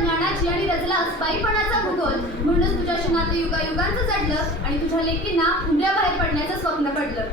ज्ञानाची आणि रचलास बाईपणाचा भूगोल. म्हणूनच तुझ्याशी नाते युगायुगांचं जडलं आणि तुझ्या लेकींना उंबऱ्याबाहेर पडण्याचं स्वप्न पडलं.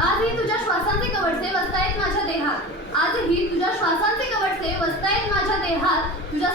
आजही तुझ्या श्वासांचे कवटसे वसतायत माझ्या देहात. आजही तुझ्या श्वासांचे कवटसे वसतायत माझ्या देहात. तुझ्या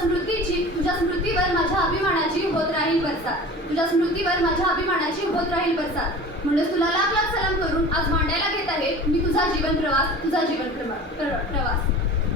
स्मृतीवर माझ्या अभिमानाची होत राहील बरसात. तुझ्या स्मृतीवर माझ्या अभिमानाची होत राहील बरसात. म्हणून तुला लाख लाख सलाम करून आज मांडायला घेत आहे मी तुझा जीवन प्रवास.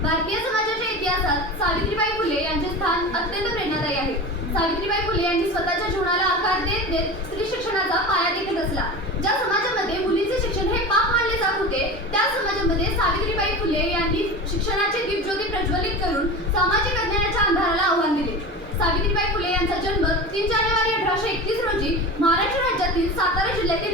भारतीय समाजाच्या इतिहासात सावित्रीबाई फुले यांचे स्थान अत्यंत प्रेरणादायी आहे. सावित्रीबाई फुले यांनी स्वतःच्या जीवनाला आकार देत देत स्त्री शिक्षणाचा पाया देखील रचला. ज्या समाजामध्ये मुलींचे शिक्षण हे पाप मानले जात होते त्या समाजामध्ये सावित्रीबाई फुले यांनी शिक्षणाची दीपज्योती प्रज्वलित करून सामाजिक अज्ञानाच्या अंधाराला आव्हान दिले. सावित्रीबाई फुले यांचा जन्म 3 जानेवारी 1831 रोजी महाराष्ट्र राज्यातील सातारा जिल्ह्यातील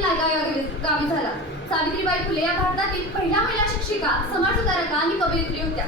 नायगाव या गावी झाला. सावित्रीबाई फुले या भारतातील पहिल्या महिला शिक्षिका, समाजसुधारका आणि कवयित्री होत्या.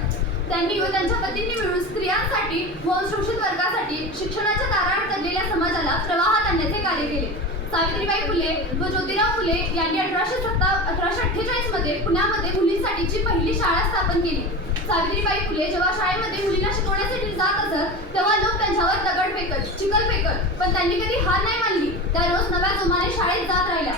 त्यांनी व त्यांच्या पतींनी मिळून स्त्रियांसाठी व शोषित वर्गासाठी शिक्षणाच्या दारावर चढलेल्या समाजाला प्रवाहात आणण्याचे कार्य केले. सावित्रीबाई फुले व ज्योतिराव फुले यांनी 1848 मध्ये पुण्यामध्ये मुलींसाठीची पहिली शाळा स्थापन केली. सावित्रीबाई फुले जेव्हा शाळेमध्ये मुलींना शिकवण्यासाठी जात असत तेव्हा लोक त्यांच्यावर दगड फेकत, चिखल फेकत, पण त्यांनी कधी हार नाही मानली. त्या रोज नव्या जोमाने शाळेत जात राहिल्या.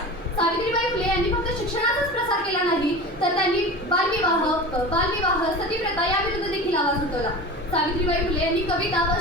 सावित्रीबाई फुले यांनी फक्त शिक्षणाचाच प्रसार केला नाही तर त्यांनी बालविवाह, सतीप्रथा याविरुद्ध देखील आवाज उठवला. सावित्रीबाई फुले यांनी कविता व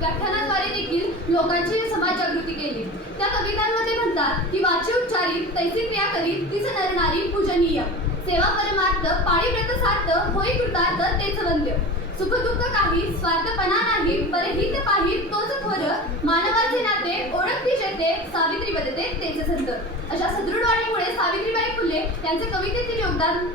व्याख्यानाद्वारे देखील लोकांची समाज जागृती केली. त्या कवितांमध्ये म्हणतात की वाची उच्चारी तैसी क्रिया करी तीच नरनारी पूजनीय. सेवा परमार्थ पाळीव्रत सार्थ होई कृतार्थ तेच वंद्य. सुख दुःख काही स्वार्थपणा नाही परहित पाही तोच थोर. मानवाचे नाते ओळखती जेते सावित्री बदते तेच संत. अशा सदृढ वाणीमुळे सावित्रीबाई फुले यांचे कवितेतील योगदान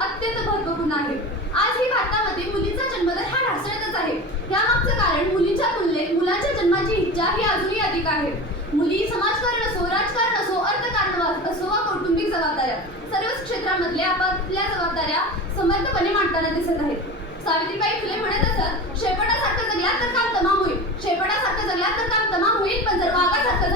अत्यंत महत्त्वपूर्ण आहे. आजही भारतामध्ये मुलींचा जन्मदर हा ढासळतच आहे. यामागचं कारण मुलींच्या तुलनेत मुलांच्या जन्माची इच्छा ही अजूनही अधिक आहे. मुली समाजकारण असो, राजकारण असो, अर्थकारण असो वा कौटुंबिक जबाबदाऱ्या सर्वच क्षेत्रामधल्या आपापल्या जबाबदाऱ्या समर्थपणे मांडताना दिसत आहेत. सावित्रीबाई फुले म्हणत असत, शेपटासारखं जगलात तर काम तमाम होईल, शेपटासारखं जगलात तर काम तमाम होईल, पण जर वाघासारखं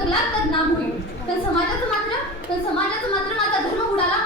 जगलात तर नाम होईल. तर समाजाचं मात्र माझा धर्म बुडाला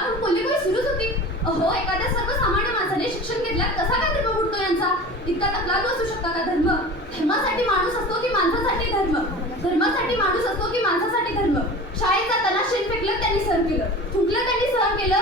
पण कोणी सुरूच होती. अहो, एखाद्या सर्वसामान्य माणसाने शिक्षण घेतल्यात कसा काय धर्म बुडतो यांचा? इतका तकलादू असू शकता का धर्म? धर्मासाठी माणूस असतो की माणसासाठी धर्म? धर्मासाठी माणूस असतो की माणसासाठी धर्म? शाळेत जाताना शेण फेकलं त्यांनी सहन केलं, थुंकलं त्यांनी सहन केलं,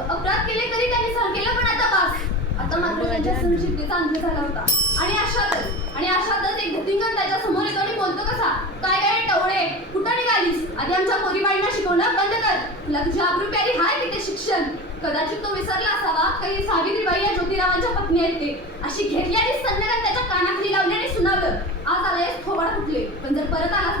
अपराध केले तरी त्यांनी सहन केलं, पण आता बास. आता मात्र त्यांच्या सहनशीलतेचा अंत झाला होता. आणि अशातच एक धतिंगण त्याच्या समोर येतो आणि बोलतो कसा, काय टवळे, कुठं निघालीस? आधी आमच्या पोरीबाळींना शिकवणं बंद कर. तुला तुझी आबरू प्यारी हाय की ते शिक्षण? कदाचित तो विसरला असावा काही सावित्रीबाई या ज्योतिरावांच्या पत्नी आहेत ते. अशी घेतली आणि सन्नगत त्याच्या कानाखाली लावली आणि सुनावलं, आज आलायस थोबाड फुटले, पण जर परत आलास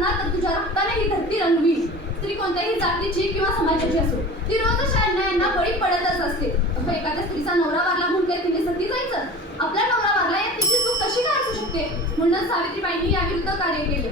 ना तर तुझ्या रक्ताने ही धरती रंगवी. स्त्री कोणत्याही जातीची किंवा समाजाची असो ती रोज अन्यायांना बळी पडतच असते. एखाद्या स्त्रीचा नवरा वारला म्हणून काय तिने सती जायचं? आपला नवरा वारला यात तिची चूक कशी काय असू शकते? म्हणून सावित्रीबाईंनी याविरुद्ध कार्य केले.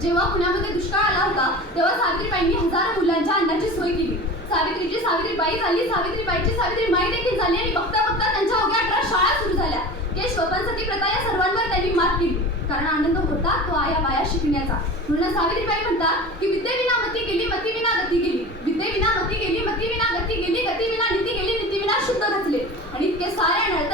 जेव्हा पुण्यामध्ये दुष्काळ आला होता तेव्हा सावित्रीबाईंनी हजारो मुलांच्या अन्नाची सोय केली. सावित्रीची सावित्रीबाई झाली, सावित्रीबाईची सावित्रीमाई देखील झाली आणि बघता बघता त्यांच्या अवघ्या 18 शाळा सुरू झाल्या. केश वपन सती प्रथा या सर्वांवर त्यांनी मात केली. कारण आनंद होता तो आया बाया शिकण्याचा. म्हणून सावित्रीबाई म्हणतात की विद्येविना मती गेली, मतीविना गती गेली. विद्येविना मती गेली, मतीविना गती गेली, गतीविना नीती गेली, नीतीविना शुद्ध घातले. आणि इतके सारे नळत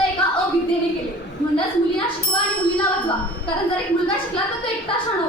एका अविद्येने केले. म्हणूनच मुलींना शिकवा आणि मुलींना वाचवा. कारण जर एक मुलगा शिकला तर तो एकटा शाणा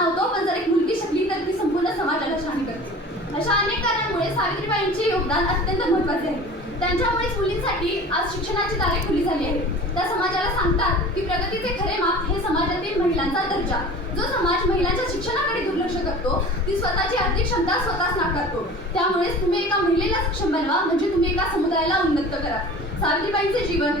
होतो, पण जर एक मुलगी शिकली तर ती संपूर्ण समाजाला शहाणी करते. अशा अनेक कारणांमुळे सावित्रीबाईंचे योगदान अत्यंत महत्त्वाचे आहे. त्यांच्यामुळेच मुलींसाठी आज शिक्षणाची दारे खुली झाली आहेत. त्या समाजाला सांगतात की प्रगतीचे खरे माप हे समाजातील महिलांचा दर्जा. जो समाज महिलांच्या शिक्षणाकडे दुर्लक्ष करतो ती स्वतःची आर्थिक क्षमता स्वतःच नाकारतो. त्यामुळेच तुम्ही एका महिलेला सक्षम बनवा, म्हणजे तुम्ही एका समुदायाला उन्नत करा. सावित्रीबाईंचे जीवन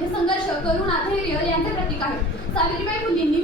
हे संघर्ष, करुणा, धैर्य यांचे प्रतीक आहे. सावित्रीबाई फुलेंनी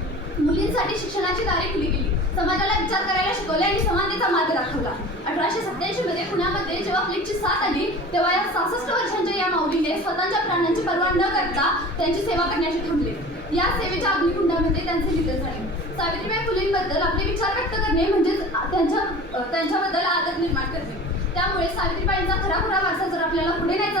मुलींसाठी शिक्षणाची दारे खुली केली, समाजाला विचार करायला शिकवले आणि समानतेचा मार्ग दाखवला. 1887 मध्ये पुण्यामध्ये जेव्हा प्लेगची साथ आली तेव्हा या 66 वर्षांच्या या माऊलीने स्वतःच्या प्राणांची पर्वा न करता त्यांची सेवा करण्याचे थांबले. या सेवेच्या अग्निकुंडामध्ये त्यांचे निधन झाले. सावित्रीबाई फुलेंबद्दल आपले विचार व्यक्त करणे म्हणजेच त्यांच्याबद्दल आदर निर्माण करणे. त्यामुळे सावित्रीबाईंचा खरा वारसा जर आपल्याला पुढे न्यायचा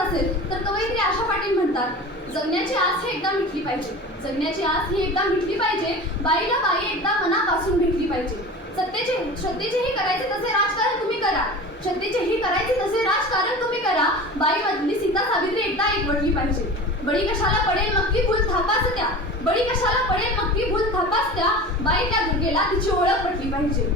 असेल तर कवयित्री आशा पाटील म्हणतात, जगण्याची आस ही एकदा मिटली पाहिजे, जगण्याची आस ही एकदा मिटली पाहिजे, बाईला बाई एकदा मनापासून भेटली पाहिजे. श्रद्धेचेही करायचे तसे राजकारण तुम्ही करा, श्रद्धेचेही करायचे तसे राजकारण तुम्ही करा, बाई मधली सीता सावित्री एकदा एकवटली पाहिजे. बळी कशाला पडेल मग ती भूल थापास त्या, बळी कशाला पडेल मग ती भूल थापास त्या, बाई त्या दुर्गेला तिची ओळख पटली पाहिजे.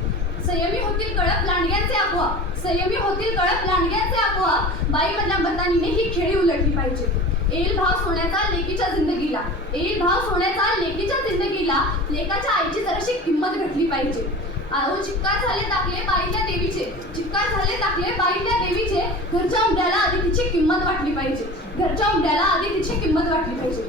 संयमी होतील कळप लांडग्यांचे आपोआप, संयमी होतील कळप लांडग्यांचे आपोआप, बाई मधल्या मतांनी ही खेळी उलटली पाहिजे. येईल भाव सोन्याचा लेकीच्या जिंदगीला, येईल भाव सोन्याचा लेकीच्या जिंदगीला, लेकाच्या आईची जराशी किंमत घटली पाहिजे. अहो चिक्कार झाले टाकले बाईतल्या देवीचे, चिक्कार झाले टाकले बाईतल्या देवीचे, घरच्या उंबऱ्याला आधी तिची किंमत वाटली पाहिजे, घरच्या उंबऱ्याला आधी तिची किंमत वाटली पाहिजे.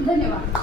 धन्यवाद.